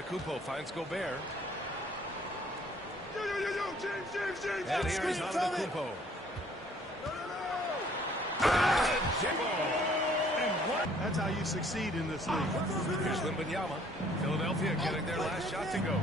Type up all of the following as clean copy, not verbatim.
Antetokounmpo finds Gobert. James, And here is Antetokounmpo. That's how you succeed in this league. Here's Wembanyama. Philadelphia getting their last shot to go.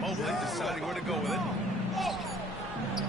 Mobley deciding where to go with it.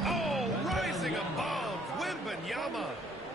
Oh, rising above. Wembanyama.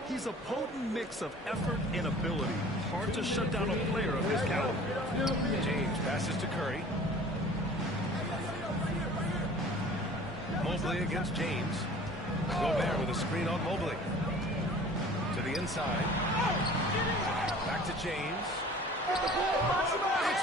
He's a potent mix of effort and ability. Hard to shut down a player of his caliber. James passes to Curry. Mobley against James. Gobert with a screen on Mobley. To the inside. Back to James. It's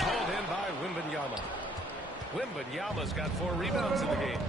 hauled in by Wembanyama. Wembanyama's got 4 rebounds in the game.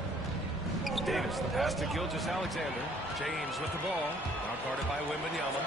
Davis, the pass to Gilgeous-Alexander. James with the ball. Now guarded by Wembanyama.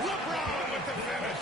LeBron with the finish.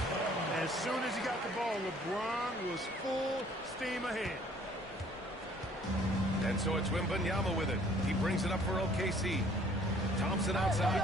As soon as he got the ball, LeBron was full steam ahead. And so it's Wembanyama with it. He brings it up for OKC. Thompson outside.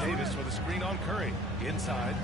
Davis with a screen on Curry. Inside.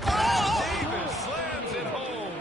Davis slams it home.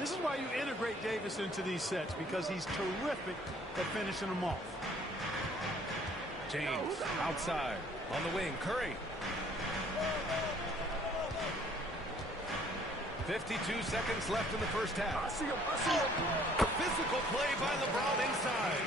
This is why you integrate Davis into these sets, because he's terrific at finishing them off. James outside on the wing. Curry. 52 seconds left in the first half. Physical play by LeBron inside.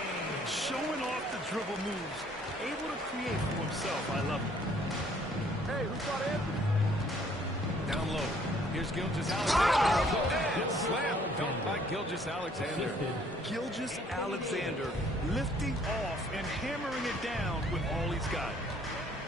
Showing off the dribble moves. Able to create for himself. I love it. Hey, who got Anthony? Down low. Here's Gilgeous-Alexander. And slam dunk by Gilgeous-Alexander. Gilgeous-Alexander lifting off and hammering it down with all he's got.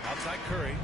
Outside Curry.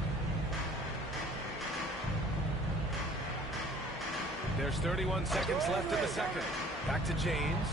There's 31 seconds left in the second. Back to James.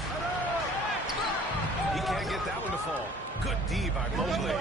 He can't get that one to fall. Good D by Mobley.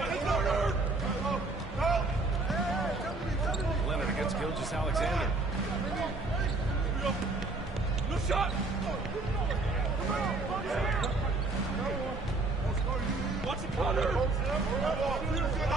Leonard against Gilgeous-Alexander. No shot.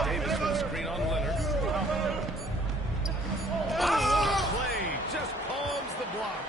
Davis with a screen on Leonard. Oh, play just palms the block.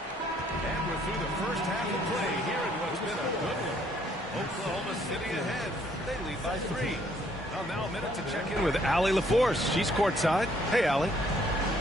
And we're through the first half of play here in what's been a good one. Oklahoma City ahead. They lead by 3. Well, now a minute to check in with Allie LaForce. She's courtside. Hey, Allie.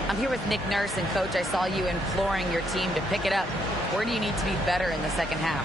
I'm here with Nick Nurse, and Coach, I saw you imploring your team to pick it up. Where do you need to be better in the second half?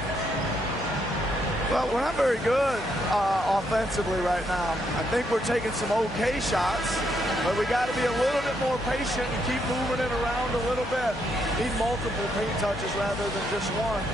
Well, we're not very good offensively right now. I think we're taking some okay shots, but we got to be a little bit more patient and keep moving it around a little bit. Need multiple paint touches rather than just one.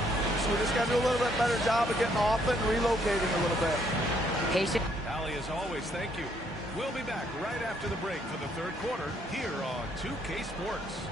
So we just got to do a little bit better job of getting off it and relocating a little bit. Patient. Allie, as always, thank you. We'll be back right after the break for the third quarter here on 2K Sports.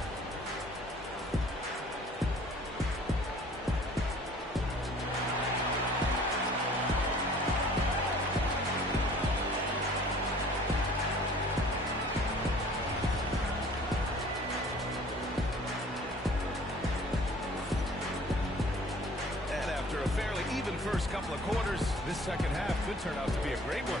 First couple of quarters, this second half could turn out to be a great one.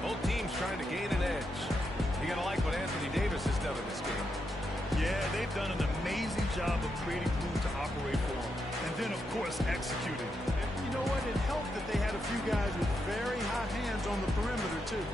Both teams trying to gain an edge. You gotta like what Anthony Davis has done in this game. Yeah, they've done an amazing job of creating room to operate for him. And then, of course, executing. And you know what? It helped that they had a few guys with very hot hands on the perimeter, too.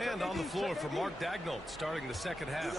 And on the floor for Mark Daigneault starting the second half.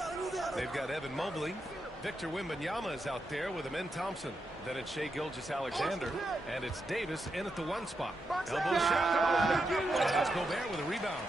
They've got Evan Mobley, Victor Wembanyama is out there with Amen Thompson. Then it's Shai Gilgeous-Alexander, and it's Davis in at the 1 spot. Elbow shot. And it's Gobert with a rebound.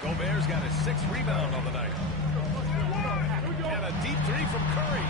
Gobert's got his 6th rebound on the night. And a deep 3 from Curry.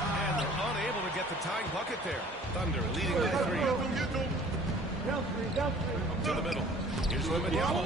And they're unable to get the tying bucket there. Thunder leading by 3. To the middle. Here's Wembanyama.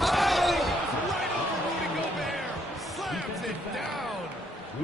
Right over Rudy Gobert. Slams it down.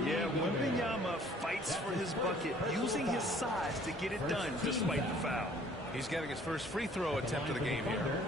Yeah, Wembanyama fights for his bucket, using his size to get it done despite the foul. He's getting his first free throw attempt of the game here.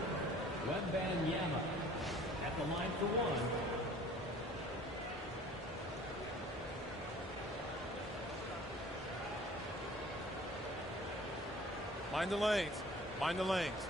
Wembanyama at the line for 1. Mind the lanes. Mind the lanes.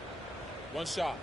1 shot.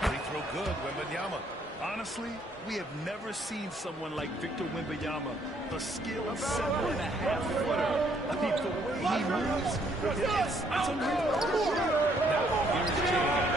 Free throw good, Wembanyama. Honestly, we have never seen someone like Victor Wembanyama, a skilled 7.5-footer. I mean, the way he moves, it's unreal. Now here's James.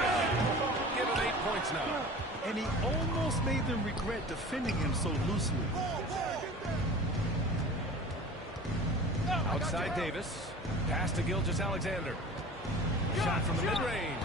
Given 8 points now. And he almost made them regret defending him so loosely. Outside Davis. Pass to Gilgeous-Alexander. Shot from the mid-range.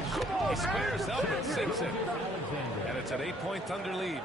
He squares up and sinks it. And it's an 8-point Thunder lead.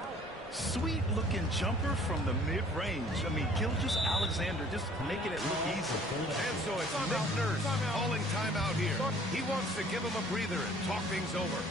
Sweet-looking jumper from the mid-range. I mean, Gilgeous-Alexander just making it look easy. And so it's Nick Nurse calling timeout here. He wants to give him a breather and talk things over.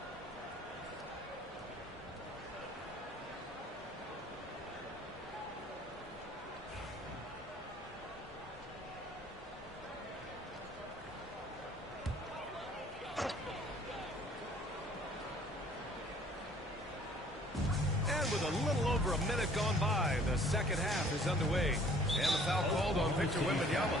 With a little over a minute gone by, the second half is underway. And the foul called on Victor Wembanyama.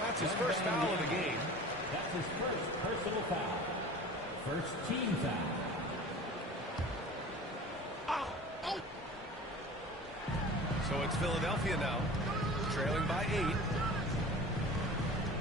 That's his first foul of the game. That's his first personal foul. First team foul. So it's Philadelphia now, trailing by 8.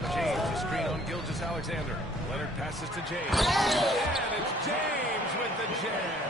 James, a screen on Gilgeous-Alexander. Leonard passes to James. And it's James with the jam.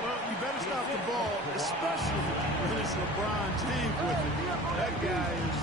Well, you better stop the ball, especially when it's LeBron James with it. That guy is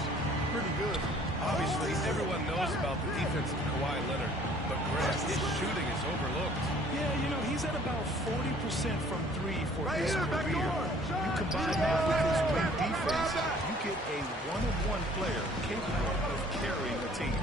pretty good. Obviously, everyone knows about the defense of Kawhi Leonard, but Grant, his shooting is overlooked. Yeah, you know, he's at about 40% from 3 for his career. You combine that with his great defense, you get a one-on-one player capable of carrying a team.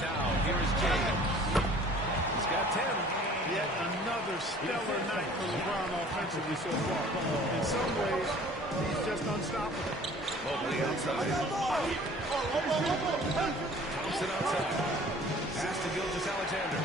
Now, here's James. He's got 10. Yet another stellar night for LeBron offensively so far. In some ways, he's just unstoppable. Mobley outside. Thompson outside. Pass to Gilgeous-Alexander.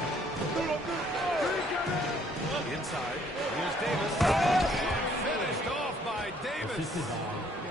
Inside. Here's Davis. And finished off by Davis. You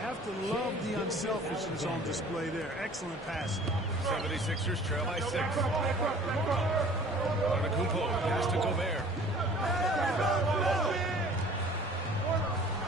have to love the unselfishness on display there. Excellent pass. 76ers trail by 6. Antetokounmpo, pass to Gobert.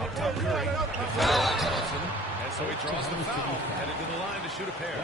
Up top Curry. Thompson. And so he draws the foul. Headed to the line to shoot a pair.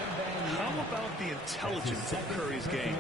How about the intelligence of Curry's game?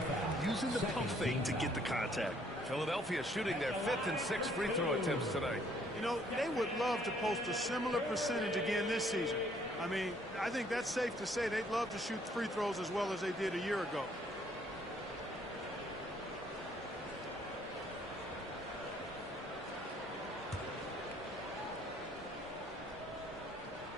Using the pump fake to get the contact. Philadelphia shooting their 5th and 6th free throw attempts tonight. You know, they would love to post a similar percentage again this season. I mean, I think that's safe to say they'd love to shoot free throws as well as they did a year ago.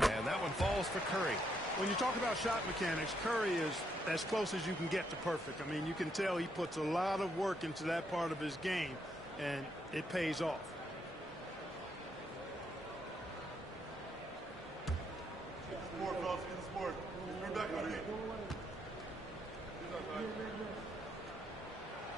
And that one falls for Curry. When you talk about shot mechanics, Curry is as close as you can get to perfect. I mean, you can tell he puts a lot of work into that part of his game, and it pays off.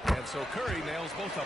And so Curry nails both of them.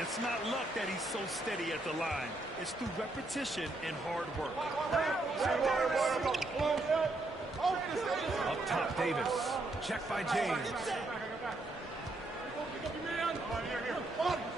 It's not luck that he's so steady at the line. It's through repetition and hard work. Up top, Davis. Check by James.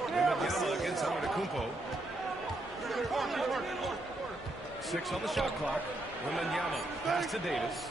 Wembanyama against Antetokounmpo. 6 on the shot clock. Wembanyama. Pass to Davis.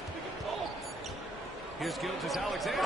Here's Gilgeous-Alexander.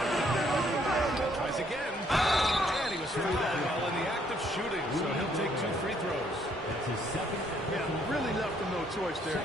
Tries again. And he was fouled while in the act of shooting, so he'll take 2 free throws. That's his second. Yeah, really left him no choice there.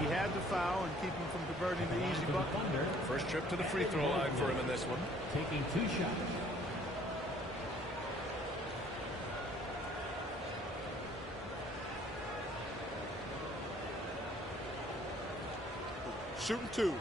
He had to foul and keep him from converting the easy bucket. Thunder First trip to the free throw line for him in this one. taking 2 shots. Shooting 2.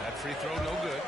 That free throw no good.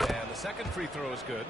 And the second free throw is good.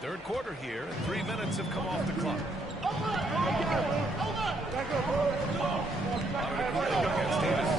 Third quarter here, and 3 minutes have come off the clock. Antetokounmpo against Davis.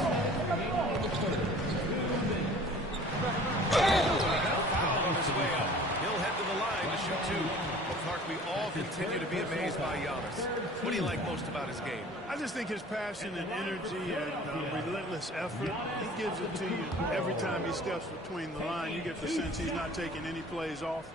Foul on his way up. He'll head to the line to shoot 2. Well, Clark, we all continue to be amazed by Giannis. What do you like most about his game? I just think his passion and energy and relentless effort, he gives it to you every time he steps between the line. You get the sense he's not taking any plays off,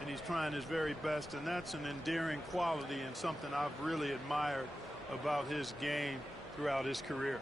and he's trying his very best, and that's an endearing quality and something I've really admired about his game throughout his career.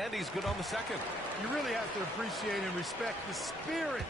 And he's good on the second. You really have to appreciate and respect the spirit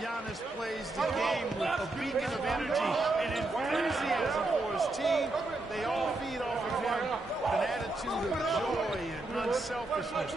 Giannis plays the game with, a beacon of energy and enthusiasm for his team. They all feed off of him, an attitude of joy and unselfishness.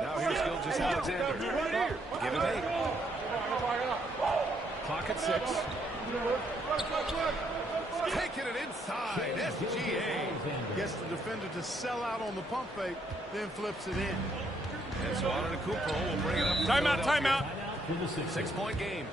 Now here's Gilgeous-Alexander. Give him 8. Clock at 6. Taking it inside. SGA. Gets the defender to sell out on the pump fake, then flips it in. And so Antetokounmpo will bring it up. Timeout, timeout. 6-point game.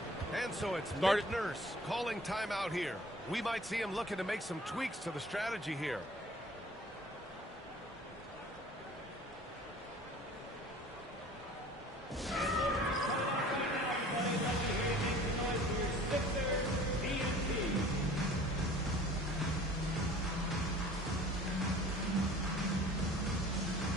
And so it's Started. Nick Nurse calling timeout here. We might see him looking to make some tweaks to the strategy here.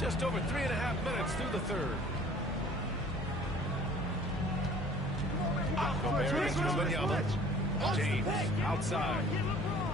Just over 3.5 minutes through the third. Gobert against Wembanyama. James outside.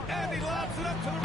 And he lobs it up to the rim.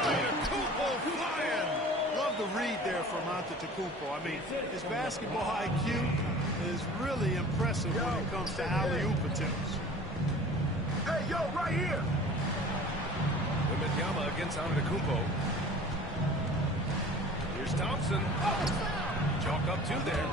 Antetokounmpo flying. Love the read there from Antetokounmpo. I mean, his basketball IQ is really impressive when it comes to alley-oop attempts. Hey, yo, right here. Wembanyama against Antetokounmpo. Here's Thompson. Chalk up 2 there.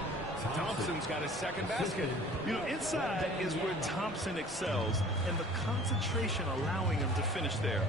Thompson's got his second basket. You know, inside is where Thompson excels, and the concentration allowing him to finish there.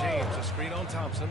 James, a screen on Thompson.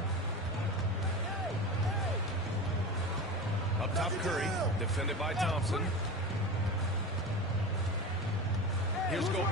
Up top, Curry, defended by Thompson. Here's Gobert.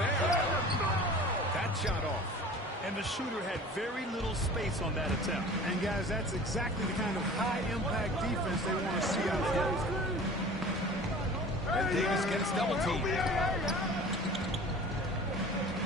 That shot off. And the shooter had very little space on that attempt. And guys, that's exactly the kind of high-impact defense they want to see out there. And Davis gets double teamed.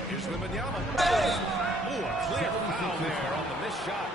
Here's Wembanyama. Oh, a clear foul there on the missed shot.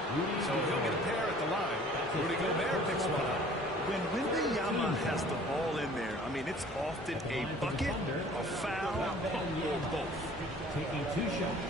So he'll get a pair at the line. Rudy Gobert picks one up. When Wembanyama has the ball in there, I mean, it's often a bucket, a foul, or both. Taking 2 shots.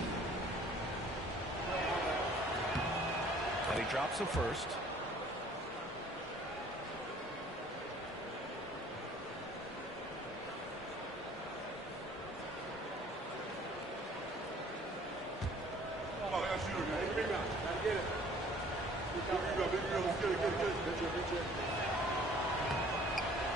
And he drops the first.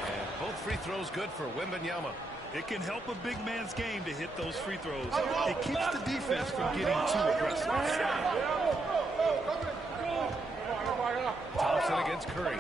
And both free throws good for Wembanyama. It can help a big man's game to hit those free throws. It keeps the defense from getting too aggressive. Thompson against Curry.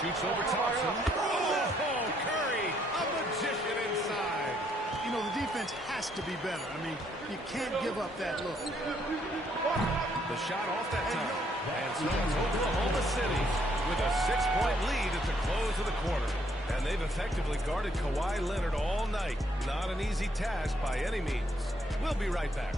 Shoots over Thompson. Oh, Curry, a magician inside. You know, the defense has to be better. I mean, you can't give up that look. The shot off that time. And so it's Oklahoma City with a 6-point lead at the close of the quarter. And they've effectively guarded Kawhi Leonard all night. Not an easy task by any means. We'll be right back.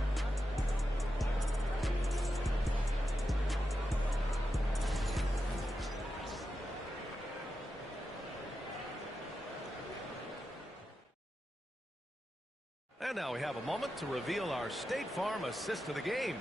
And now we have a moment to reveal our State Farm assist of the game.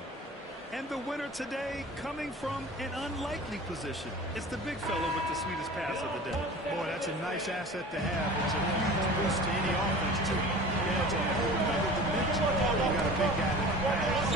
And the winner today coming from an unlikely position. It's the big fellow with the sweetest pass of the day. Boy, that's a nice asset to have. It's a huge boost to any offense, too. Yeah, it's a whole other dimension. You got a big guy that can pass.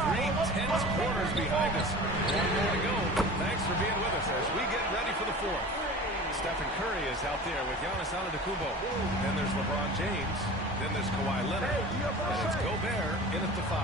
3 tense quarters behind us. 1 more to go. Thanks for being with us as we get ready for the 4th. Stephen Curry is out there with Giannis Antetokounmpo. Then there's LeBron James. Then there's Kawhi Leonard. And it's Gobert in at the 5.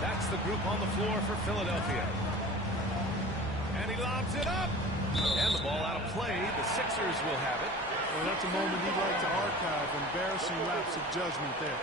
That's the group on the floor for Philadelphia. And he lobs it up. And the ball out of play. The Sixers will have it. Well, that's a moment he'd like to archive. Embarrassing lapse of judgment there.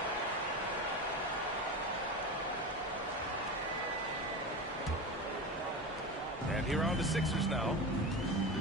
And here are the Sixers now.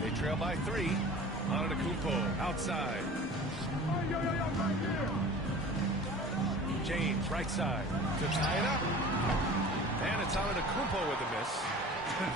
They trail by 3. Antetokounmpo outside. James right side to tie it up. And it's Antetokounmpo with a miss.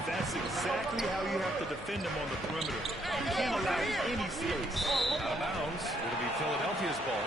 That's exactly how you have to defend him on the perimeter. You can't allow any space. Out of bounds. It'll be Philadelphia's ball.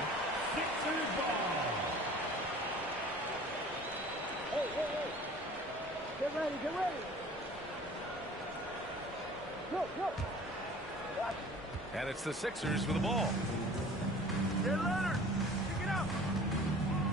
Sixers ball. Hey. Get ready. Go. And it's the Sixers with the ball. Hey, Leonard, pick it up.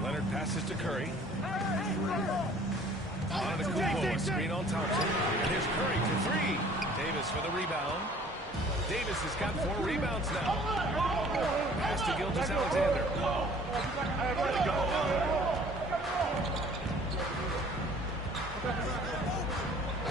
Leonard passes to Curry. Antetokounmpo, a screen on Thompson. And here's Curry to 3. Davis for the rebound. Davis has got 4 rebounds now. Pass to Gilgeous-Alexander.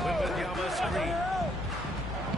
Wembanyama screen.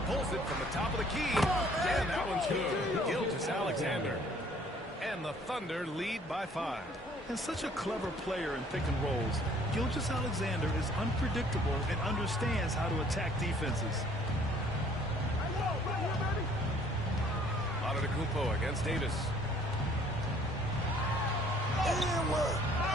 Pulls it from the top of the key. And that one's good. Gilgeous-Alexander. And the Thunder lead by 5. And such a clever player in pick and rolls. Gilgeous-Alexander is unpredictable and understands how to attack defenses. Antetokounmpo against Davis.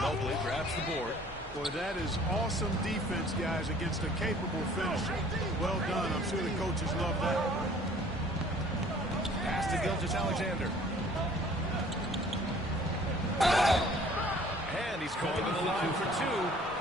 Mobley grabs the board. Boy, that is awesome defense, guys, against a capable finisher. Well done. I'm sure the coaches love that. Pass to Gilgeous-Alexander. And he's going to the line for 2.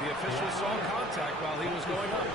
The official saw contact while he was going up.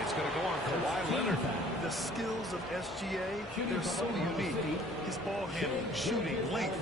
It's going to go on Kawhi Leonard. The skills of SGA, they're so unique. His ball handling, shooting, length.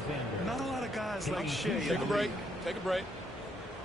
Not a lot of guys like Shea. Take a break. Take a break.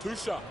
2 shots.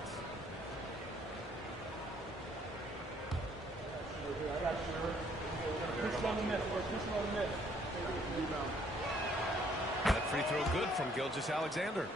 That free throw good from Gilgeous-Alexander.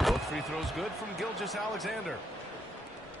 Both free throws good from Gilgeous-Alexander.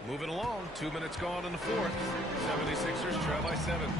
Moving along, 2 minutes gone in the fourth. 76ers trail by 7.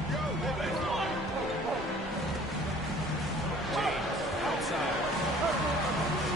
James outside.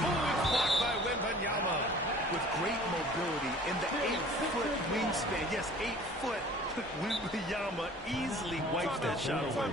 Oh, it's blocked by Wembanyama. With great mobility in the 8-foot wingspan. Yes, 8 foot. Wembanyama easily wipes that shot away.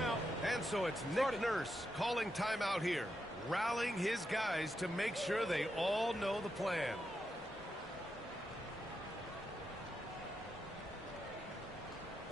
And so it's Nick Nurse calling timeout here, rallying his guys to make sure they all know the plan.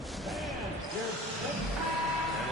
And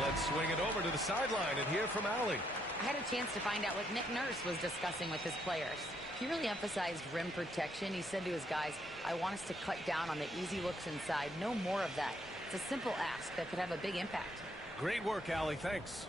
let's swing it over to the sideline and hear from Allie. I had a chance to find out what Nick Nurse was discussing with his players. He really emphasized rim protection. He said to his guys, I want us to cut down on the easy looks inside. No more of that. It's a simple ask that could have a big impact. Great work, Allie. Thanks.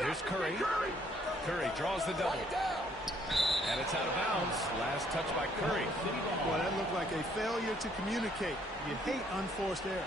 Here's Curry. Curry draws the double. And it's out of bounds. Last touch by Curry. Well, that looked like a failure to communicate. You hate unforced errors.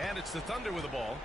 And it's the Thunder with the ball.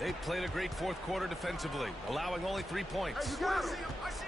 They've played a great fourth quarter defensively, allowing only 3 points.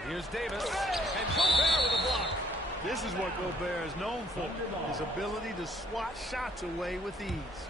Here's Davis. And Gobert with a block. This is what Gobert is known for. His ability to swat shots away with ease.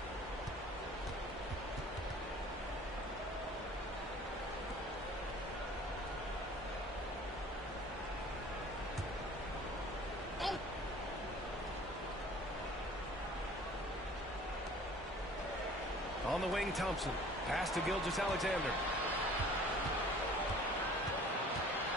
On the wing, Thompson. Pass to Gilgeous-Alexander.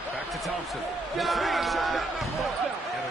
Back to Thompson. And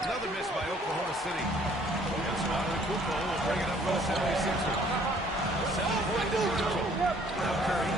another miss by Oklahoma City. And so Antetokounmpo will bring it up for the 76ers. 7-point differential. Now Curry.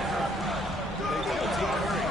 They double team Curry.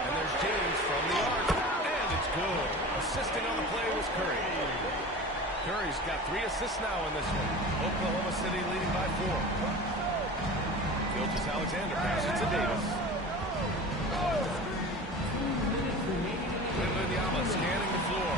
And there's James from the arc. And it's good. Assisting on the play was Curry. Curry's got 3 assists now in this one. Oklahoma City leading by 4. Gilgeous-Alexander passes to Davis. Wembanyama scanning the floor.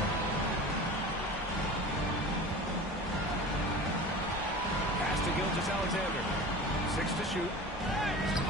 Pass to Gilgeous-Alexander. 6 to shoot.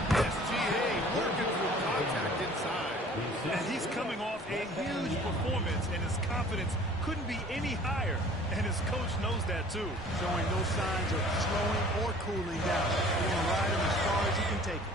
SGA working through contact inside. And he's coming off a huge performance, and his confidence couldn't be any higher. And his coach knows that, too. Showing no signs of slowing or cooling down. He's going to ride him as far as he can take him.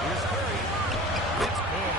Here's Curry. It's good.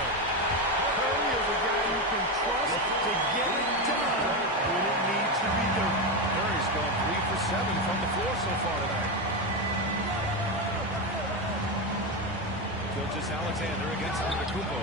Curry is a guy you can trust to get it done when it needs to be done. Curry's gone 3 for 7 from the floor so far tonight. Gilgeous-Alexander against Antetokounmpo.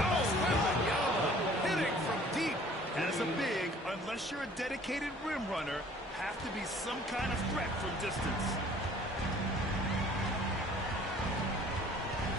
Oh, Wembanyama hitting from deep. As a big, unless you're a dedicated rim runner, have to be some kind of threat from distance.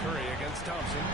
Curry against Thompson.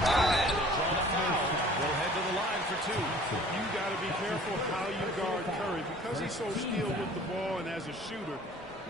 And drawn a foul. Will head to the line for 2. You got to be careful how you guard Curry. Because he's so skilled with the ball and as a shooter,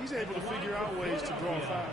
he's able to figure out ways to draw fouls.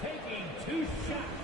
Taking 2 shots.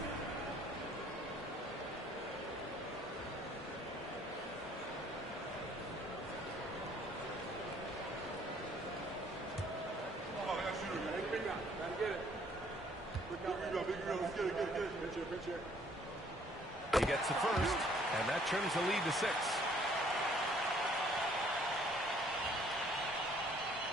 He gets the first, and that trims the lead to 6.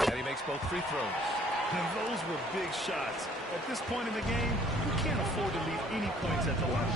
And he makes both free throws. And those were big shots. At this point in the game, you can't afford to leave any points at the line.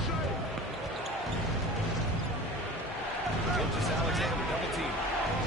Gilgeous Alexander double team.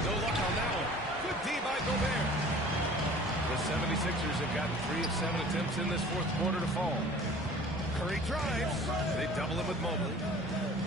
No luck on that one. Good D by Gobert. The 76ers have gotten 3 of 7 attempts in this fourth quarter to fall. Curry drives. They double him with Mobley.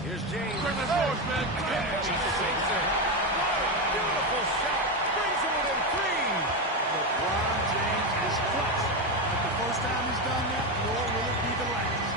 Here's James. Bring the force, man. And he sinks it. What a beautiful shot. Brings him within 3. LeBron James is clutch. Not the first time he's done that, nor will it be the last.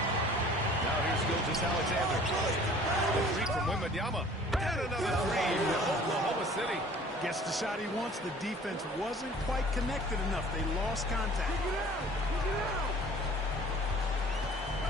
Now here's Gilgeous Alexander. The 3 from Wembanyama. And another 3 for Oklahoma City. Gets the shot he wants. The defense wasn't quite connected enough. They lost contact.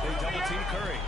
They double team Curry.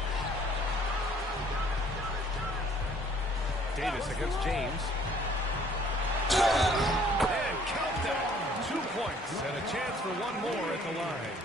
Davis against James. And count that. 2 points and a chance for one more at the line.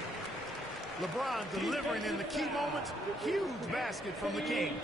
LeBron delivering in the key moments. Huge basket from the King.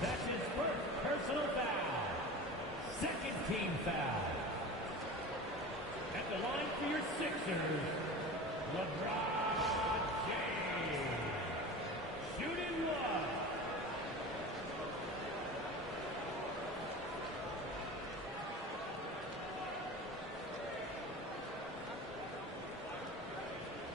That's his first personal foul. Second team foul. At the line for your Sixers, LeBron James. Shooting one.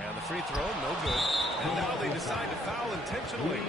And the free throw, no good. And now they decide to foul intentionally.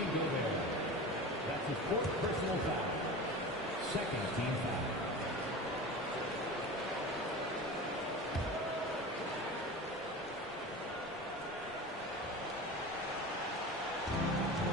That's his fourth personal foul. Second team foul.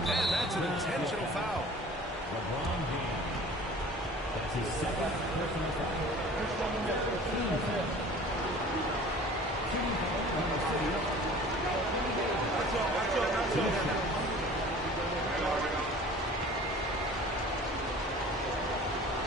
And that's an intentional foul. LeBron James. That's his second personal foul. Team foul. Team foul on the city.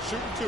Shooting 2.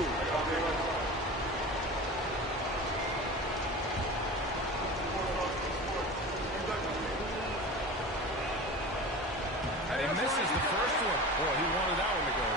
And he misses the first one. Boy, he wanted that one to go.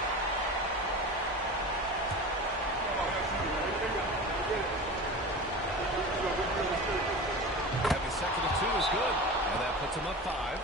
And the second of 2 is good. And that puts him up 5.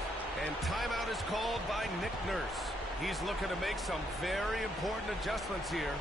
And timeout is called by Nick Nurse. He's looking to make some very important adjustments here.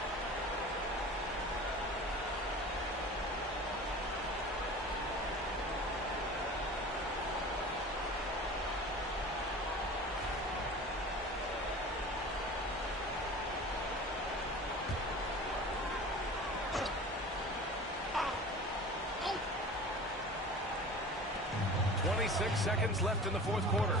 Seconds left in the fourth quarter.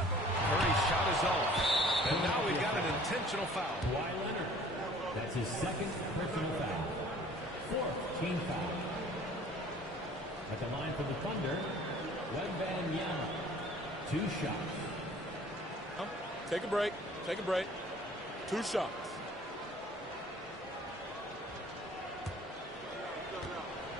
Curry's shot is off. And now we've got an intentional foul. Kawhi Leonard. That's his second personal foul. Fourth team foul. At the line for the Thunder, Wembanyama. 2 shots. Take a break. Take a break. 2 shots.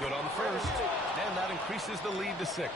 Good on the first, and that increases the lead to 6.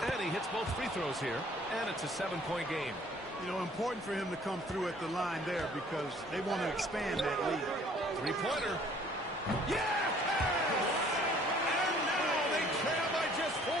And he hits both free throws here, and it's a 7-point game. You know, important for him to come through at the line there because they want to expand that lead. 3-pointer. Yes! And now they trail by just 4.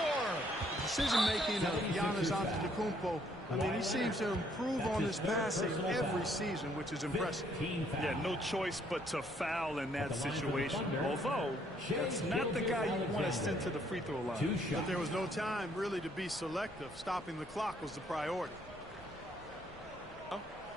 Decision-making of Giannis Antetokounmpo, I mean, he seems to improve on his passing every season, which is impressive. Yeah, no choice but to foul in that situation. Although, that's not the guy you want to send to the free throw line. But there was no time really to be selective. Stopping the clock was the priority.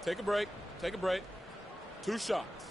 Take a break. Take a break. 2 shots.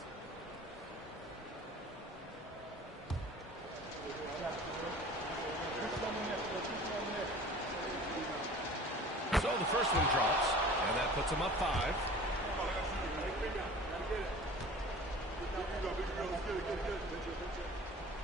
So the first one drops, and that puts him up 5.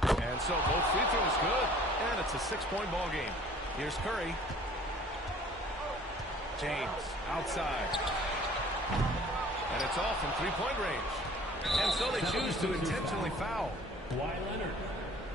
And so both free throws good, and it's a 6-point ball game. Here's Curry. James outside. And it's off from three-point range. And so they choose to intentionally foul. Kawhi Leonard.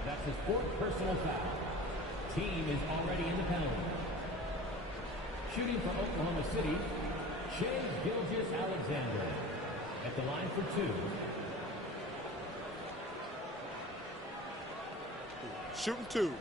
That's his fourth personal foul. Team is already in the penalty. Shooting for Oklahoma City, Shai Gilgeous-Alexander. At the line for two. Shooting two.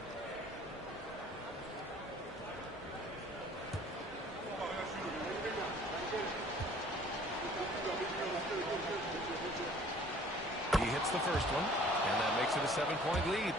He hits the first one, and that makes it a 7-point lead.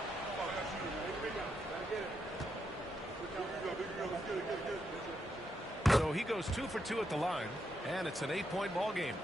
So he goes 2 for 2 at the line, and it's an 8-point ball game.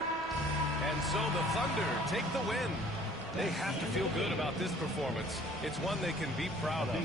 And so the Thunder take the win. They have to feel good about this performance. It's one they can be proud of.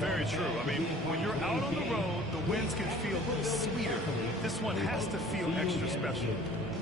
Very true. I mean, when you're out on the road, the wins can feel sweeter. This one has to feel extra special.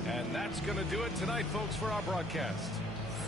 And that's going to do it tonight, folks, for our broadcast.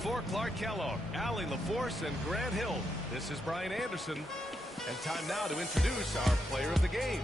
For Clark Kellogg, Allie LaForce, and Grant Hill, this is Brian Anderson. And time now to introduce our player of the game,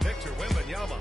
Victor Wembanyama.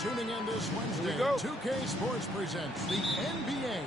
tuning in this Wednesday. 2K Sports presents the NBA.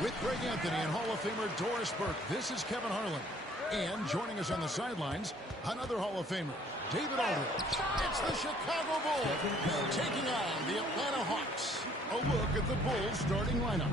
With Greg Anthony and Hall of Famer Doris Burke, this is Kevin Harlan. And joining us on the sidelines, another Hall of Famer, David Aldridge. It's the Chicago Bulls taking on the Atlanta Hawks. A look at the Bulls starting lineup.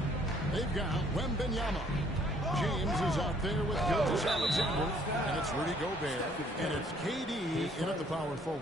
They've got Wembanyama. James is out there with Gilgeous Alexander. And it's Rudy Gobert. And it's KD in at the power forward.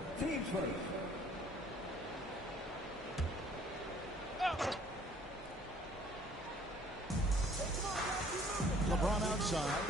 LeBron outside.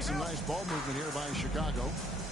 Some nice ball movement here by Chicago.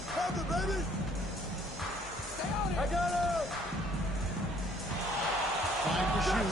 Hold it, baby. I got it. 5 to shoot.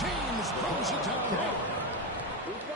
James throws it down hard.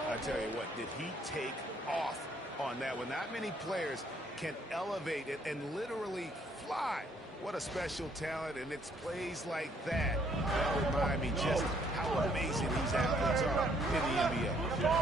I tell you what, did he take off on that one? Not many players can elevate it and literally fly. What a special talent, and it's plays like that that remind me just how amazing these athletes are in the NBA.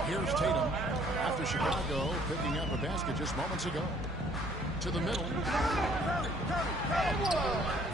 Here's Tatum after Chicago picking up a basket just moments ago. To the middle.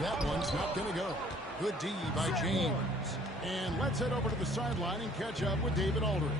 That one's not going to go. Good D by James. And let's head over to the sideline and catch up with David Aldridge.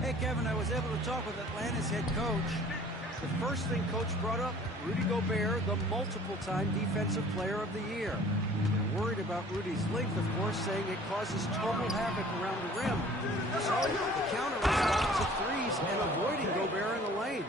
Hey, Kevin, I was able to talk with Atlanta's head coach. The first thing Coach brought up, Rudy Gobert, the multiple-time Defensive Player of the Year. They're worried about Rudy's length, of course, saying it causes total havoc around the rim. So the counter response of threes and avoiding Gobert in the lane.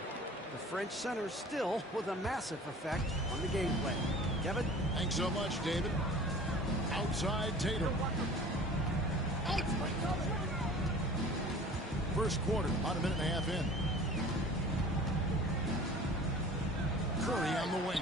The French center still with a massive effect on the game plan. Kevin? Thanks so much, David. Outside Tatum. First quarter, about a minute and a half in. Curry on the wing.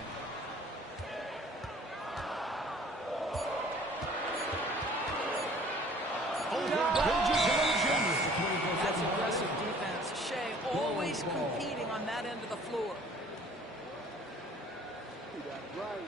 That's aggressive defense. Shea always competing on that end of the floor. Right.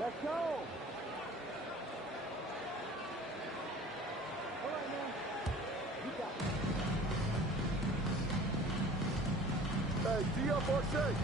Let's go. All right, man. You got it. Hey, D up or Shea.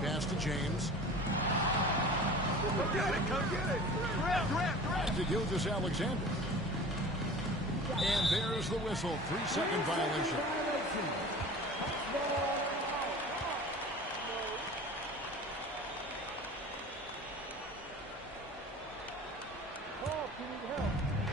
Pass to James. Come get it, come get it. Pass to Gilgeous Alexander. And there's the whistle. 3-second violation.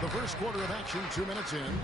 The first quarter of action, 2 minutes in.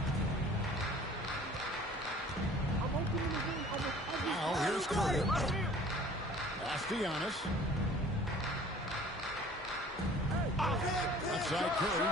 Now here's Curry. Pass to Giannis. Outside Curry.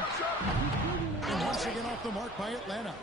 And once again off the mark by Atlanta.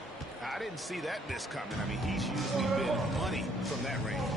I didn't see that miss coming. I mean, he's usually been money from that range.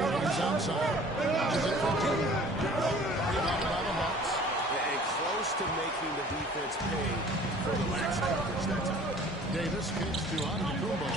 Curry's outside. Is it for two? Rebounded by the Hawks. And close to making the defense pay for the lax coverage that time. Davis kicks to Antetokounmpo.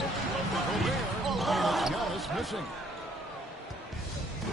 Gobert. And Giannis missing.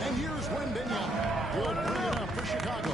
And here's Wembanyama. He'll bring it up for Chicago.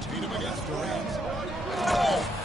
Tatum against Durant.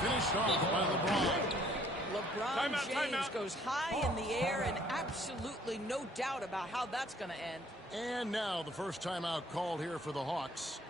Finished off by LeBron. LeBron James goes high in the air, and absolutely no doubt about how that's going to end. And now the first timeout called here for the Hawks.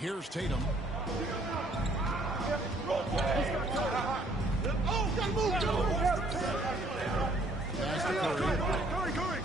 Here's Tatum. Pass to Curry.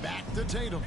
Back to Tatum.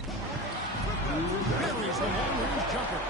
Buries the long-range jumper.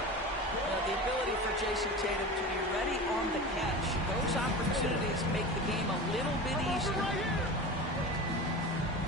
The ability for Jason Tatum to be ready on the catch. Those opportunities make the game a little bit easier.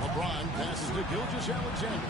LeBron passes to Gilgeous Alexander.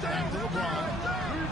Back to LeBron.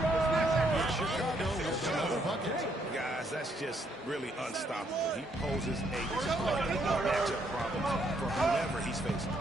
And Chicago with another bucket. Guys, that's just really unstoppable. He poses a matchup problem for whoever he's facing.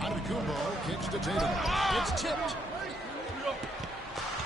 Out of Antetokounmpo kicks to Tatum. It's tipped.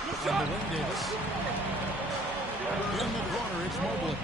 And to Wayne Davis. In the corner, it's Mobley.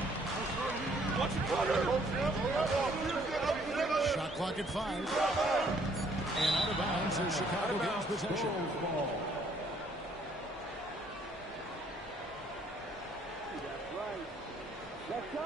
Shot clock at 5. And out of bounds as Chicago gains possession. Let's go.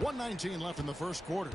1:19 left in the first quarter.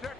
Check.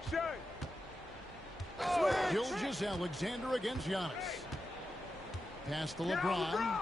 Gilgeous-Alexander against Giannis. Pass to LeBron.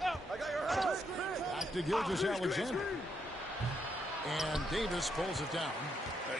Back to Gilgeous-Alexander. And Davis pulls it down.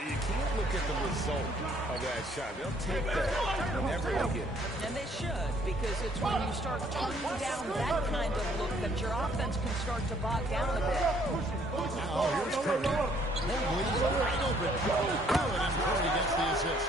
You can't look at the result of that shot. They'll take that whenever they get it. And they should, because it's when you start turning down that kind of look that your offense can start to bog down a bit. Now here's Curry. Mobley's wide open. Good, and Curry gets the assist.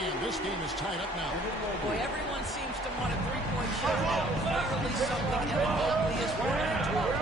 And this game is tied up now. Boy, everyone seems to want a three-point shot now. Clearly something Evan Mobley is working towards.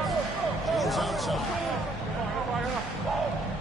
James outside.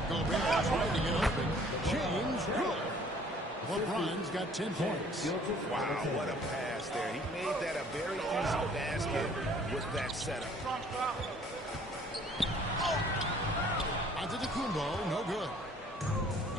Gobert is trying to get open. James, good. LeBron's got 10 points. Wow, what a pass there. He made that a very easy basket with that setup. Antetokounmpo, no good.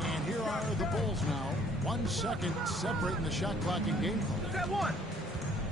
And here are the Bulls now. 1 second separating the shot clock and game clock. That one.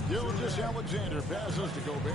Gilgeous-Alexander passes to Gobert.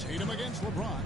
Tatum against LeBron.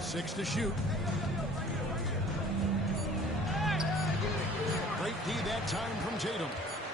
6 to shoot. Great D that time from Tatum.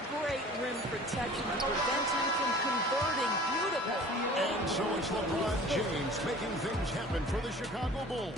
Great rim protection to prevent him from converting. Beautiful. And so it's LeBron James making things happen for the Chicago Bulls.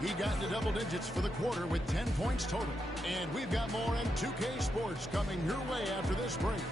He got into double digits for the quarter with 10 points total. And we've got more in 2K Sports coming your way after this break.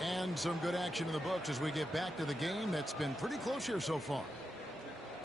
And some good action in the books as we get back to the game that's been pretty close here so far.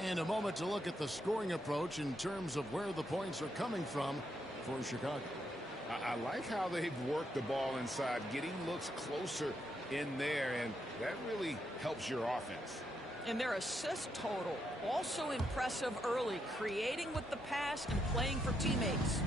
And a moment to look at the scoring approach in terms of where the points are coming from for Chicago. I like how they've worked the ball inside, getting looks closer in there, and that really helps your offense. And their assist total, also impressive early, creating with the pass and playing for teammates.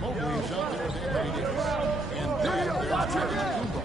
Mobley is out there with Anthony Davis. And then there's Antetokounmpo.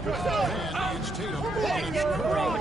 And it's Tatum. And it's Curry.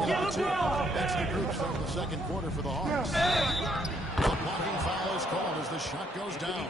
That's the group start of the second quarter for the Hawks. A blocking foul is called as the shot goes down.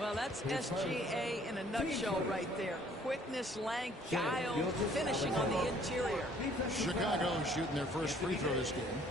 Well, that's SGA in a nutshell right there. Quickness, length, guile, finishing on the interior. Chicago shooting their first free throw this game.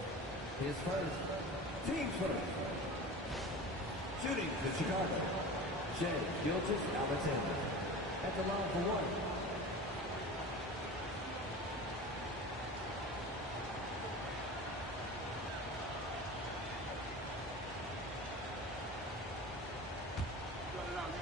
His first team first. Shooting for Chicago. Gilgeous-Alexander at the line for one.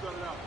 You got it out.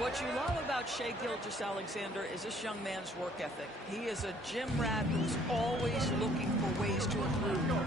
What you love about Shai Gilgeous-Alexander is this young man's work ethic. He is a gym rat who's always looking for ways to improve. Now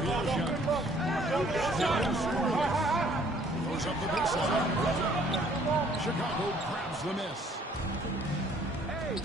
here's goes up the baseline. Chicago grabs the miss. Hey,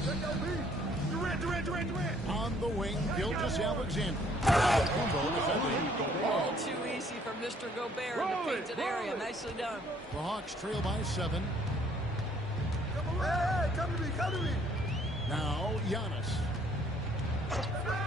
Durant. On the wing, Gilgeous-Alexander. defending. All too easy for Mr. Gobert in the painted area. Nicely done. The Hawks trail by 7. Hey, come to me. Now Giannis. Curry.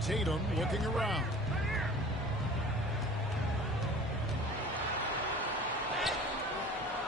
Tatum looking around.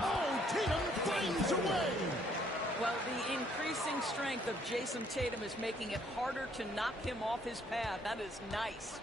Oh, Tatum flames away. Well, the increasing strength of Jason Tatum is making it harder to knock him off his path. That is nice.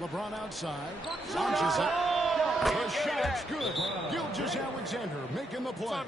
LeBron outside. Launches it. His shot's good. Gilgeous-Alexander making the play.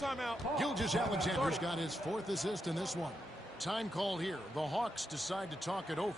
Timeout. Gilgeous-Alexander's got his 4th assist in this one. Time called here. The Hawks decide to talk it over.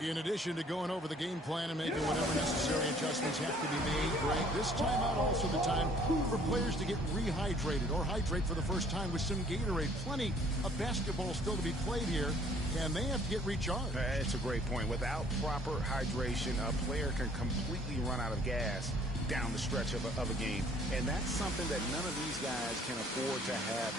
In addition to going over the game plan and making whatever necessary adjustments have to be made, Greg, this timeout also the time for players to get rehydrated or hydrate for the first time with some Gatorade. Plenty of basketball still to be played here, and they have to get recharged. It's a great point. Without proper hydration, a player can completely run out of gas down the stretch of a game, and that's something that none of these guys can afford to have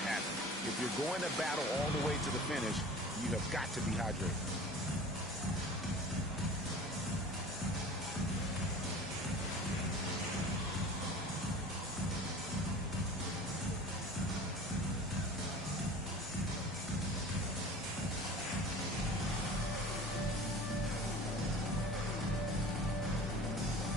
happen. If you're going to battle all the way to the finish, you have got to be hydrated.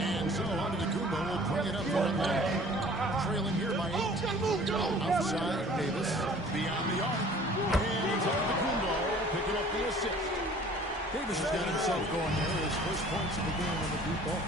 And so Antetokounmpo will bring it up for Atlanta. Trailing here by 8. Outside, Davis beyond the arc. And it's Antetokounmpo picking up the assist. Davis has got himself going there. His first points of the game on the deep ball.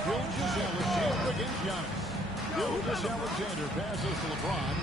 Gilgeous-Alexander against Giannis. Gilgeous-Alexander passes to LeBron.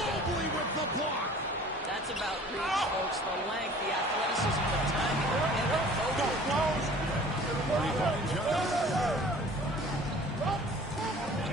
Mobley with the block. That's about reach, folks. The length, the athleticism, the timing, the pivot.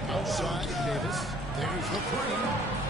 Outside, Davis. There's the three.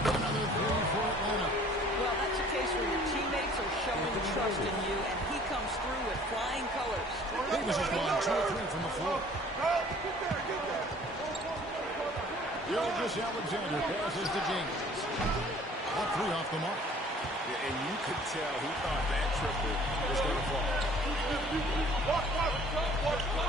Another three for Atlanta. Well, that's a case where your teammates are showing trust in you, and he comes through with flying colors. Davis has gone 2 of 3 from the floor. Gilgeous-Alexander passes to James. A 3 off the mark. And you could tell he thought that triple was going to fall.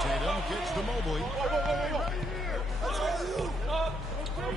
Tatum gets to Mobley.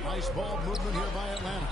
Nice ball movement here by Atlanta.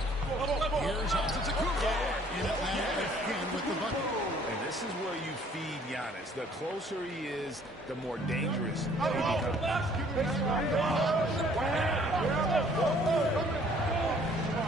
Here's Antetokounmpo. And Atlanta again with the bucket. And this is where you feed Giannis. The closer he is, the more dangerous he becomes.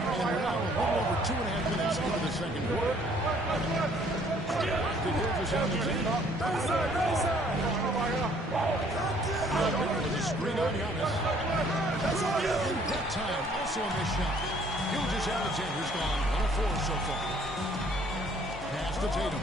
And we're now a little over 2.5 minutes into the second quarter. With a screen on Giannis. In that time, also on this shot. Gilgeous-Alexander's gone 1 of 4 so far. Pass to Tatum.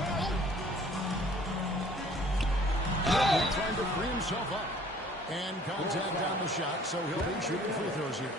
Trying to free himself up. And contact down the shot, so he'll be shooting free throws here.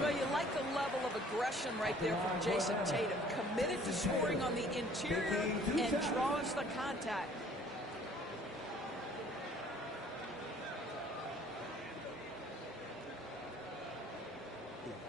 Well, you like the level of aggression right there from Jason Tatum. Committed to scoring on the interior and draws the contact.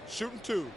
Shooting 2.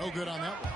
No good on that one.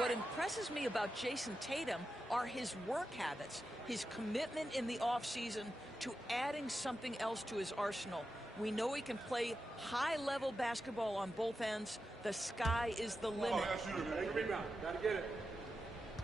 What impresses me about Jason Tatum are his work habits, his commitment in the offseason to adding something else to his arsenal. We know he can play high-level basketball on both ends. The sky is the limit. Gotta get it.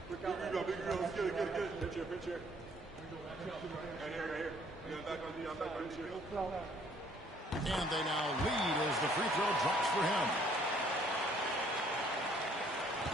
Quick out. Big rebound. Let's get it. Pitch here. Right here. I'm back on you. And they now lead as the free throw drops for him.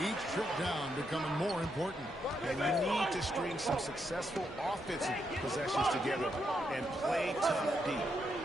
Each trip down becoming more important. And you need to string some successful offensive possessions together and play tough D.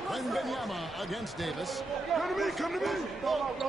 Wembanyama against Davis. Come to me. Gobert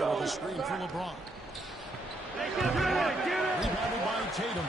with a screen for LeBron. Rebounded by Tatum.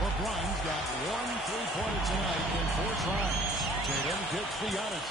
LeBron's got 1 3-pointer tonight in 4 tries. Tatum gets to Giannis.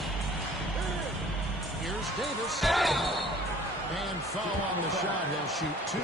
Here's Davis. And foul on the shot. He'll shoot 2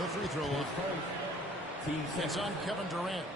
the free throw line. It's on Kevin Durant.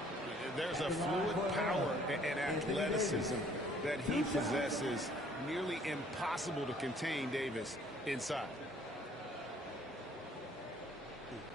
There's a fluid power and athleticism that he possesses. Nearly impossible to contain Davis inside.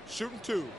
Shooting 2.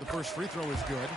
The first free throw is good.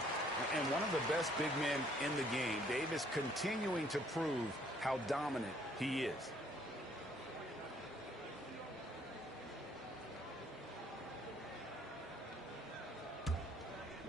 And one of the best big men in the game. Davis continuing to prove how dominant he is.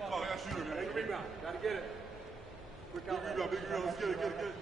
Oh, I got shooter, man. Big rebound. Gotta get it. Quick out. Big rebound. Let's get it, get it, get it.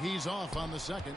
He's off on the second.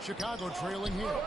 Chicago trailing here.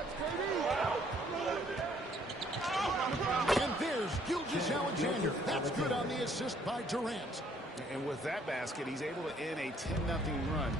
And there's Gilgeous-Alexander. That's good on the assist by Durant. And with that basket, he's able to end a 10-0 run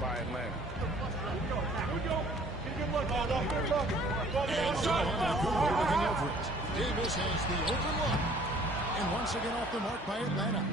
by Atlanta. And so on, looking over it. Davis has the open look. And once again off the mark by Atlanta.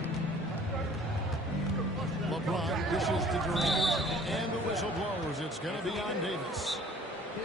LeBron dishes to Durant. And the whistle blows. It's going to be on Davis.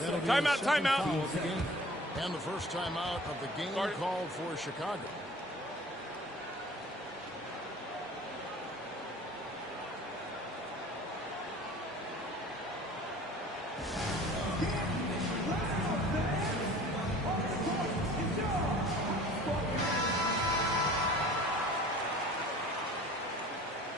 That'll be Timeout, timeout. Foul of the game. And the first timeout of the game called for Chicago.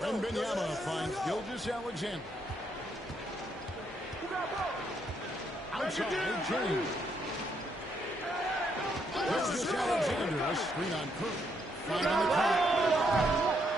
Wembanyama finds Gilgeous-Alexander. Outside, James. Gilgeous-Alexander, a screen on Curry. Finding the corner.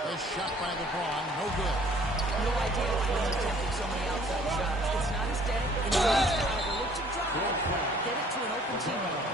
A shot by LeBron, no good. No idea why he's attempting so many outside shots. It's not his day, and he needs to either look to drive, get it to an open teammate.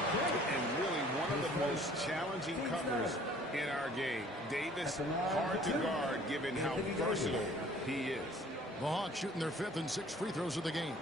And really one of the most challenging covers in our game. Davis, hard to guard given how versatile he is. The Hawks shooting their 5th and 6th free throws of the game.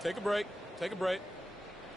Take a break. Take a break.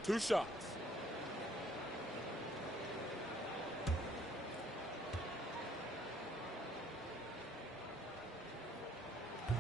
2 shots.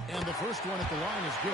And the first one at the line is good.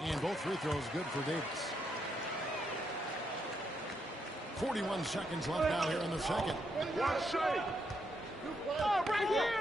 And both free throws good for Davis. 41 seconds left out here in the second. Right here.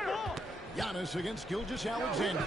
Giannis against Gilgeous-Alexander.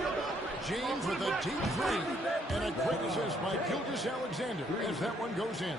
James with a deep 3. And a quick assist by Gilgeous-Alexander as that one goes in.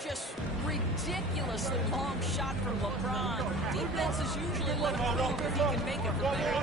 Just ridiculously long shot from LeBron. Defenses usually let him prove if he can make it from there.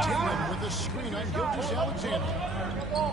Tatum with the screen on Gilgeous-Alexander.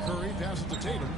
Curry passes to Tatum.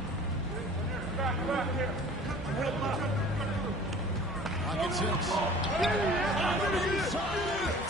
Pocket 6.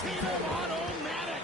Tatum automatic.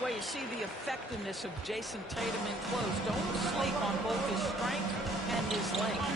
Well, you see the effectiveness of Jason Tatum in close. Don't sleep on both his strength and his length.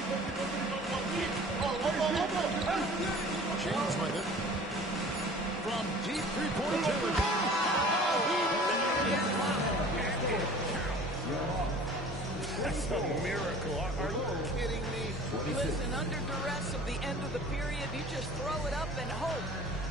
James with it. From deep three-point territory. That's a miracle. Are you kidding me? Listen, under duress of the end of the period, you just throw it up and hope.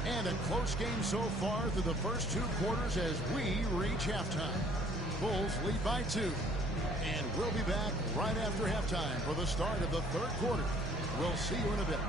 And a close game so far through the first 2 quarters as we reach halftime. Bulls lead by 2. And we'll be back right after halftime for the start of the 3rd quarter. We'll see you in a bit.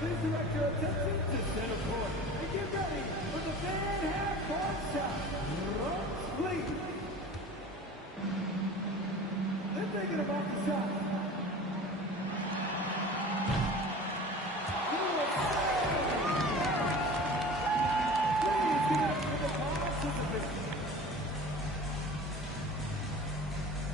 Please direct your attention to center court and get ready for the fan half-court shot. Please. thinking about the shot. Please give it up for the participants.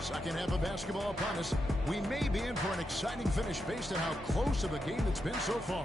Second half of basketball upon us. We may be in for an exciting finish based on how close of a game it's been so far.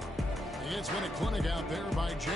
It's been a clinic out there by James.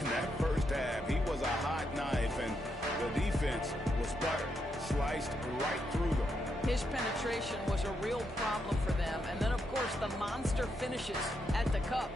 In that first half, he was a hot knife, and the defense was buttered, sliced right through them. His penetration was a real problem for them. And then, of course, the monster finishes at the cup.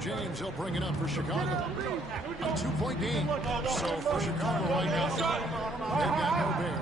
James, he'll bring it up for Chicago. A 2-point game. So for Chicago right now, they've got Gobert.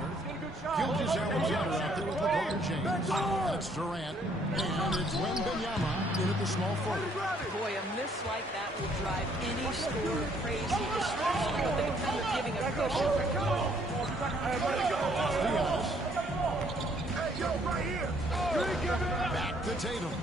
Gilgeous-Alexander out there with LeBron James. That's Durant. And it's Wembanyama in at the small forward. Boy, a miss like that will drive any scorer crazy, especially with the defender giving a cushion. Back to Tatum.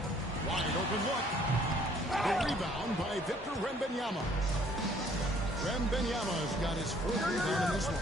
Wide open look. The rebound by Victor Wembanyama. Wembanyama's got his fourth rebound in this one.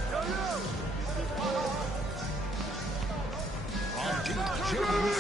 On deep, James.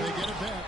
They get it back.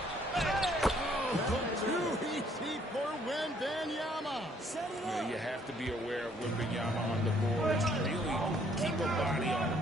Too easy for Wembanyama. Yeah, you have to be aware of Wembanyama on the boards. Really keep a body on him.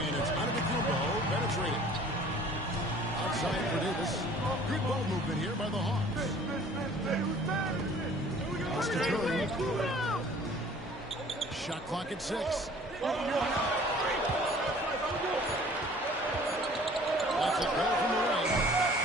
And it's Antetokounmpo penetrating. Outside for Davis. Good ball movement here by the Hawks. Austin Curry. Shot clock at 6. That's a goal from the right.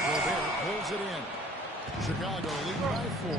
Gobert pulls it in. Chicago lead by 4.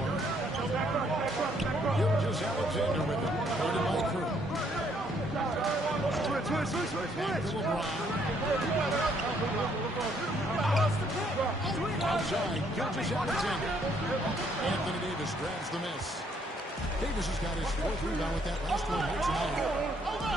Gilgeous-Alexander with it. Guarded by Curry. Back to LeBron. Outside, Gilgeous-Alexander. Anthony Davis grabs the miss. Davis has got his fourth rebound with that last one.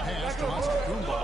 Pass to Antetokounmpo.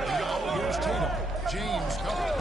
Now here's Tatum. James covered.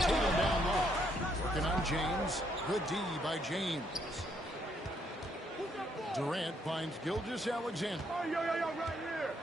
Tatum down low. Working on James. Good D by James. Durant finds Gilgeous-Alexander. Right here.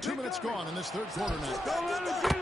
2 minutes gone in this third quarter now.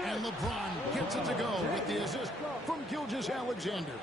And LeBron gets it to go with the assist from Gilgeous-Alexander.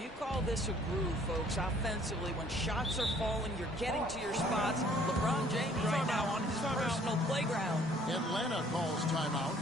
You call this a groove, folks, offensively. When shots are falling, you're getting to your spots. LeBron James right now on his personal playground. Atlanta calls timeout.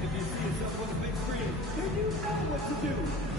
If you see yourself on the big screen, then you know what to do.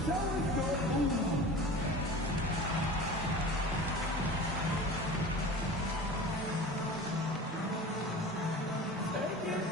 Show us your move. Take it.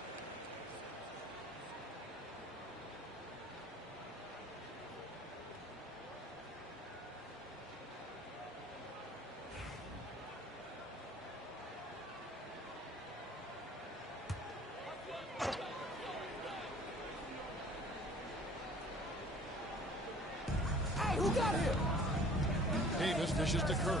Davis dishes to Curry.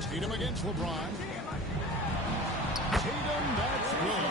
Tatum against LeBron. Tatum, that's good.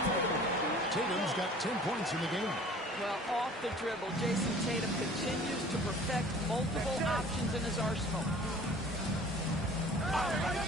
Tatum's got 10 points in the game. Well, off the dribble, Jason Tatum continues to perfect multiple options in his arsenal.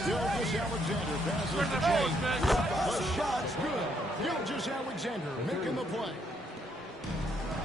Gilgeous-Alexander passes to James. The shot's good. Gilgeous-Alexander making the play.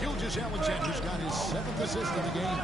Gilgeous-Alexander's got his 7th assist in the game.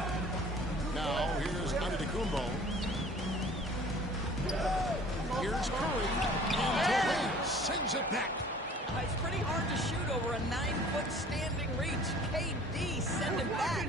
Now, here's Antetokounmpo. Here's Curry. And Durant sends it back. It's pretty hard to shoot over a 9-foot standing reach. KD send him back.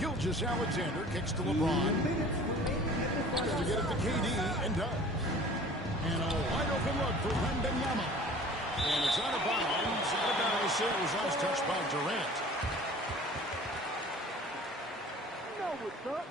Gilgeous-Alexander kicks to LeBron. Tries to get it to KD and does. And a wide open look for Wembanyama. And it's out of bounds. I say it was last touched by Durant. You know what's up.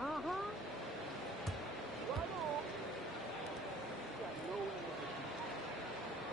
Right on. Got no energy.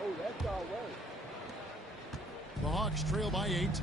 Oh, that's all right. The Hawks trail by 8.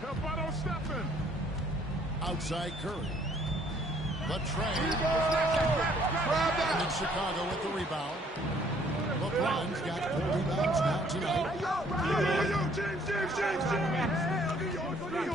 Help out on Stephen. Outside Curry. The train. And it's Chicago with the rebound. LeBron's got 4 rebounds now tonight.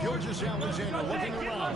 Gilgeous-Alexander looking around.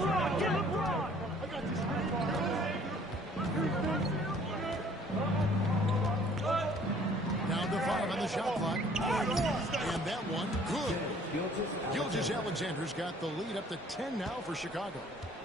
Down to 5 on the shot clock. And that one, good. Gilgeous-Alexander's got the lead up to 10 now for Chicago.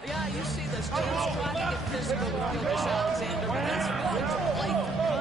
Yeah, you see this. James trying to get physical with Gilgeous-Alexander, but that's willing to play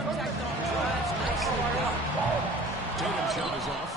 contact on drives. Nicely done. Tatum shot is off.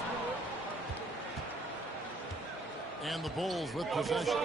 And the Bulls with possession.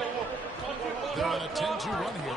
They're on a 10-2 run here.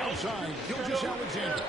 Outside, Gilgeous-Alexander.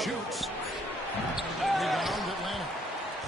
Shoots. Rebound Atlanta.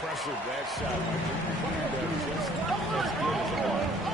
Pressured that shot.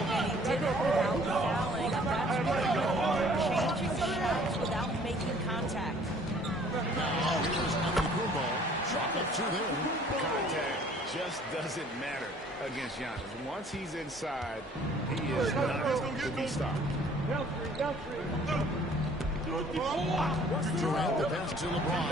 And he did it without fouling. That's what changing the shots without making contact. Now here's Antetokounmpo. Drop up 2 there. Contact just doesn't matter against Giannis. Once he's inside, he is not to be stopped. Durant the pass to LeBron.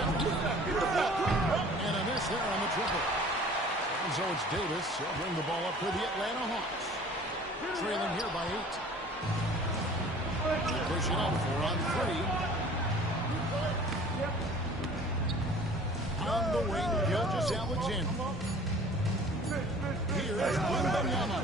And a miss there on the triple. And so it's Davis. He'll bring the ball up for the Atlanta Hawks. Trailing here by 8. Push it up 4 on 3. On the wing, Gilgeous-Alexander. Here's Wembanyama.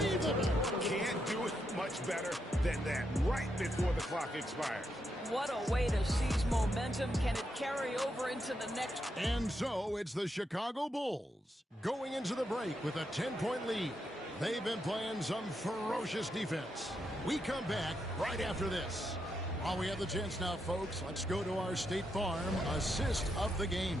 Can't do it much better than that right before the clock expires. What a way to seize momentum. Can it carry over into the next? And so it's the Chicago Bulls going into the break with a 10-point lead. They've been playing some ferocious defense. We come back right after this. While we have the chance now, folks, let's go to our State Farm assist of the game.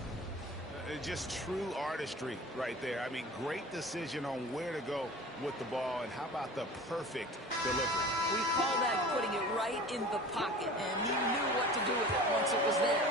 Just true artistry right there. I mean, great decision on where to go with the ball, and how about the perfect delivery? We call that putting it right in the pocket, and he knew what to do with it once it was there.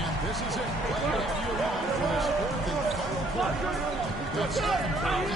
And this is it. Glad to have you along for this 4th and final quarter. We've got Stephen Curry.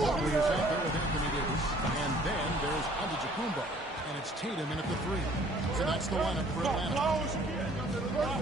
Barkley is out there with Anthony Davis. And then there's Antetokounmpo. And it's Tatum in at the 3. So that's the lineup for Atlanta.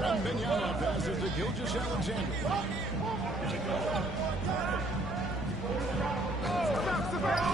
Wembanyama passes to Gilgeous-Alexander.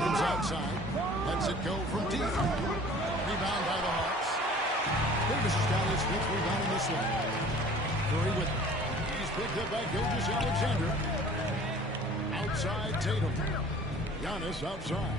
He's outside. Lets it go from deep. Rebound by the Hawks. Davis has got his 5th rebound in this one. Curry with it. He's picked up by Gilgeous-Alexander. Outside Tatum. Giannis outside.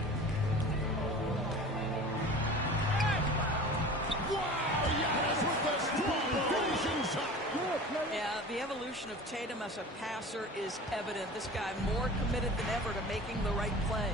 Yeah, the evolution of Tatum as a passer is evident. This guy more committed than ever to making the right play.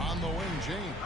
On the wing, James.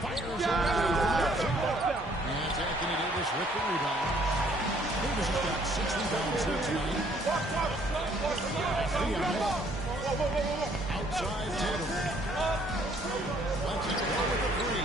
Fires away. And it's Anthony Davis with the rebound. Davis has got 6 rebounds here tonight. Outside Tatum. Let's go with the 3.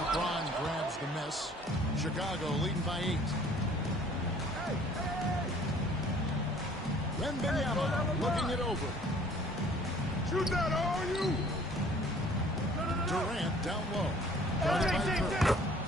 LeBron grabs the miss. Chicago leading by 8. Wembanyama looking it over. Shoot that, all you! Durant down low.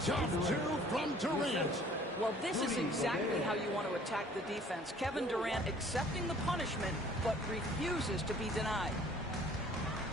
Tough 2 from Durant. Well, this is exactly how you want to attack the defense. Kevin Durant accepting the punishment, but refuses to be denied.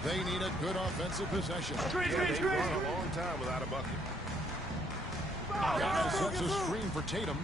They need a good offensive possession. They've gone a long time without a bucket. Giannis sets a screen for Tatum.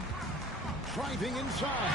Driving inside.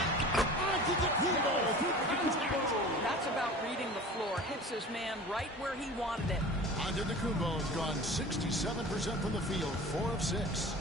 That's about reading the floor. Hits his man right where he wanted it. Antetokounmpo has gone 67% from the field, 4 of 6.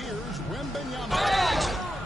Here's Wembanyama.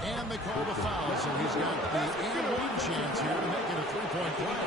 And they call the foul, so he's got the and-one chance here to make it a 3-point play.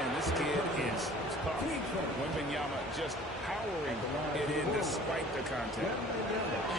And this kid is tough. Wembanyama just powering it in despite the contact.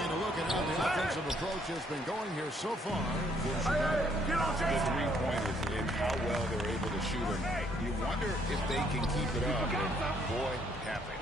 And a look at how the offensive approach has been going here so far. The 3-pointers and how well they're able to shoot them. You wonder if they can keep it up. And boy, have they.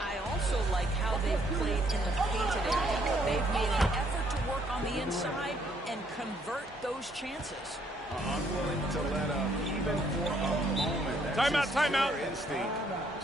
I also like how they've played in the painted area. They've made an effort to work on the inside and convert those chances. Unwilling to let up even for a moment. Timeout. Instinct,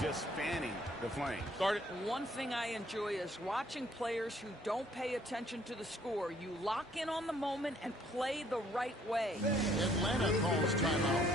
just fanning the flame. Start it. One thing I enjoy is watching players who don't pay attention to the score. You lock in on the moment and play the right way. Atlanta calls timeout.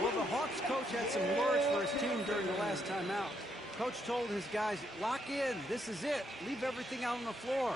Well, the Hawks coach had some words for his team during the last timeout. Coach told his guys, lock in, this is it, leave everything out on the floor.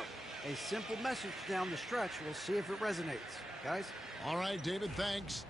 A simple message down the stretch. We'll see if it resonates. Guys? All right, David, thanks.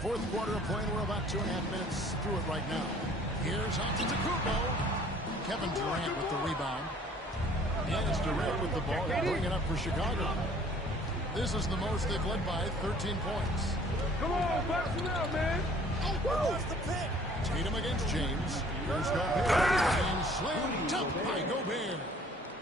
Fourth quarter of play, we're about 2.5 minutes through it right now. Here's Antetokounmpo. Kevin Durant with the rebound. And it's Durant with the ball to bring it up for Chicago. This is the most they've led by 13 points. Come on, box it out, man. Where's the pick? Tatum against James. Here's Gobert. And slammed dunk by Gobert.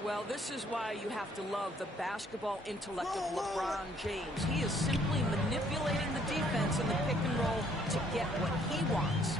Well, this is why you have to love the basketball intellect of LeBron James. He is simply manipulating the defense in the pick and roll to get what he wants.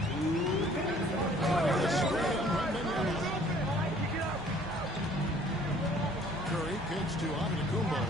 Curry kicks to Antetokounmpo.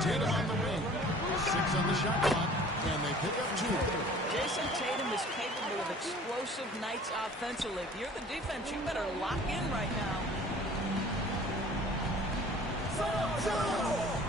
Tatum on the wing. 6 on the shot clock, and they pick up 2. Jason Tatum is capable of explosive nights offensively. If you're the defense, you better lock in right now.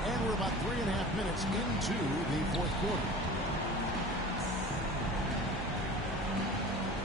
And we're about 3.5 minutes into the fourth quarter.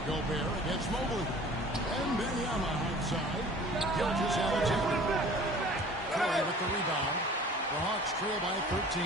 Gobert against Mobley. And Wembanyama outside. Gilgeous Alexander. Curry with the rebound. The Hawks trail by 13.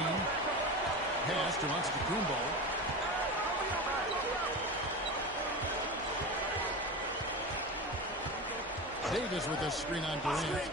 Pass to Antetokounmpo. Davis with a screen on Durant.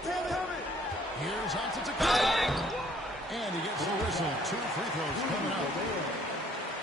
Here's Antetokounmpo. And he gets the whistle. 2 free throws coming out.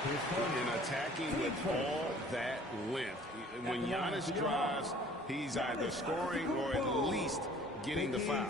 And attacking with all that length. When Giannis drives, he's either scoring or at least getting the foul.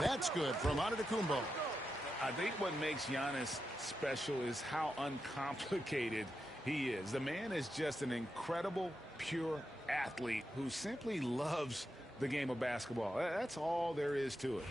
That's good from Antetokounmpo. I think what makes Giannis special is how uncomplicated he is. The man is just an incredible, pure athlete who simply loves the game of basketball. That's all there is to it.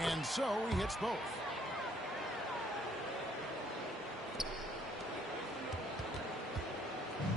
And so he hits both.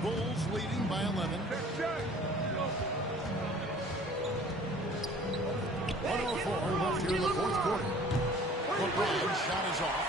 Bulls leading by 11. 104 left here in the fourth quarter. LeBron's shot is off.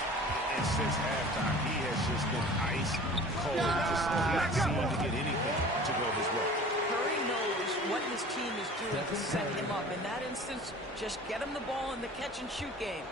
And since halftime, he has just been ice cold. Just can't seem to get anything to go his way. Curry knows what his team is doing to set him up. In that instance, just get him the ball in the catch-and-shoot game.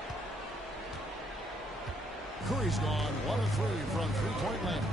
Curry's gone 1 of 3 from three-point land.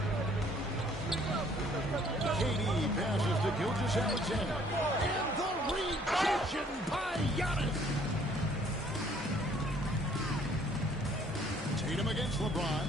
KD passes to Gilgeous-Alexander. And the rejection by Giannis. Tatum against LeBron.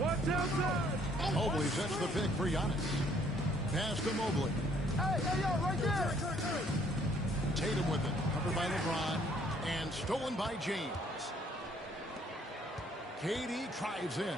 Watch outside. Mobley sets the pick for Giannis. Pass to Mobley. Hey, yo, right there. Tatum with it. Covered by LeBron. And stolen by James. KD drives in.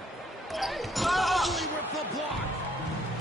Mobley with the block.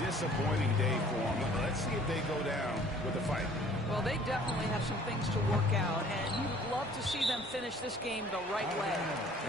Disappointing day for him. Let's see if they go down with a fight. Well, they definitely have some things to work out, and you'd love to see them finish this game the right way.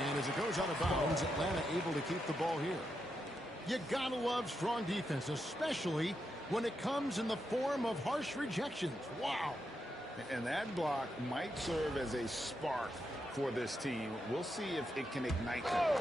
And as it goes out of bounds, Atlanta able to keep the ball here. You gotta love strong defense, especially when it comes in the form of harsh rejections. Wow. And that block might serve as a spark for this team. We'll see if it can ignite them.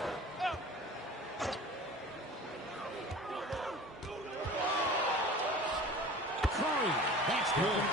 Curry, that's good.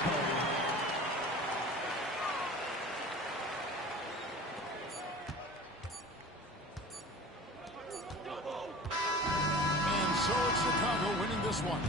And so it's Chicago winning this one.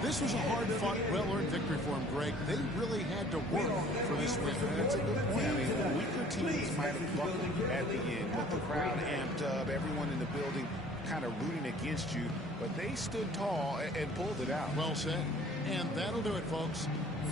This was a hard-fought, well-earned victory for him, Greg. They really had to work for this win. That's a good point. I mean, weaker teams might have buckled at the end, but the crowd amped up, everyone in the building kind of rooting against you, but they stood tall and pulled it out. Well said. And that'll do it, folks.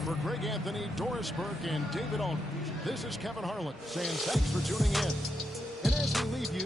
For Greg Anthony, Doris Burke, and David Aldridge, this is Kevin Harlan saying thanks for tuning in. And as we leave you